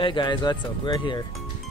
Hey guys, what's up? We're here.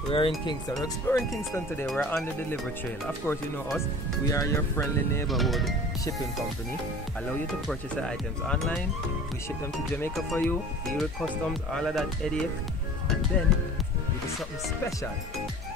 We're in Kingston. We're exploring Kingston today. We're on the delivery trail. Of course, you know us. We are your friendly neighborhood shipping company. Allow you to purchase the items online. We ship them to Jamaica for you. Deal with customs, all of that headache. And then we do something special.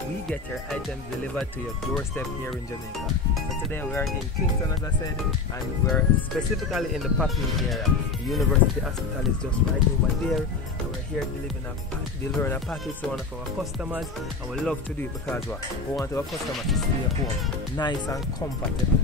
We get your items delivered to your doorstep here in Jamaica. So today we are in Kingston, as I said, and we're specifically in the packing area. The University Hospital is just right over there, and we're here delivering a package to one of our customers, and we love to do it because what? We want our customers to stay at home, nice and comfortable.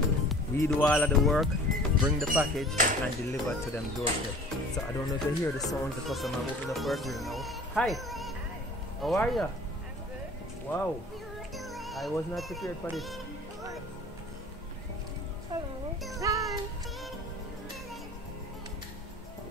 We do all of the work, bring the package, and deliver to them doorstep. So I don't know if you hear the sounds the customer open up for a drink now. Hi, how are you? Wow, I was not prepared for this. Hello. Hi.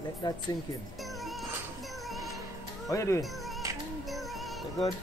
Let that sink in. How you doing? I'm good. You good?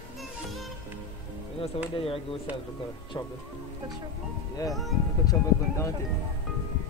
You know, so we're there, I go south because of trouble. The trouble? Yeah, look at trouble good, don't it?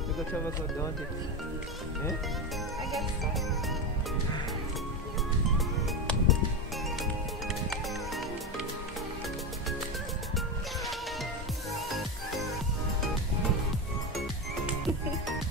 Look at trouble good, don't it? Yeah? I guess so.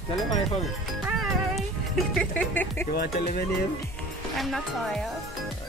Tell him hi for me. Hi. You want to tell him your name? I'm Natalia,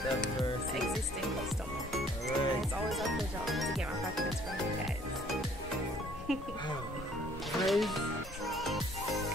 That's mercy. existing customer. Alright. And it's always a pleasure to get my packages from you guys.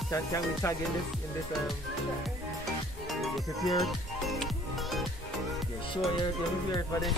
Guys, can we tag in this Sure. you prepared? Yeah, sure you're prepared for this.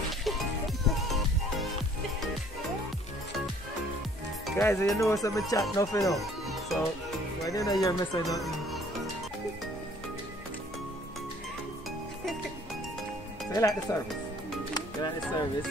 Guys, you know some chat nothing now. So why didn't I hear me say nothing? So you like the service? You like the service?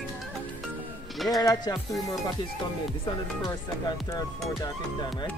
You hear that you have 3 more packages coming in. This one is the first, second, third, fourth, or 5th time, right?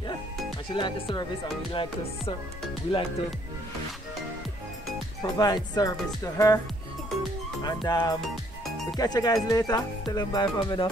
Yeah. And she like the service, and we like to provide service to her. And we catch you guys later. Tell them bye for me now.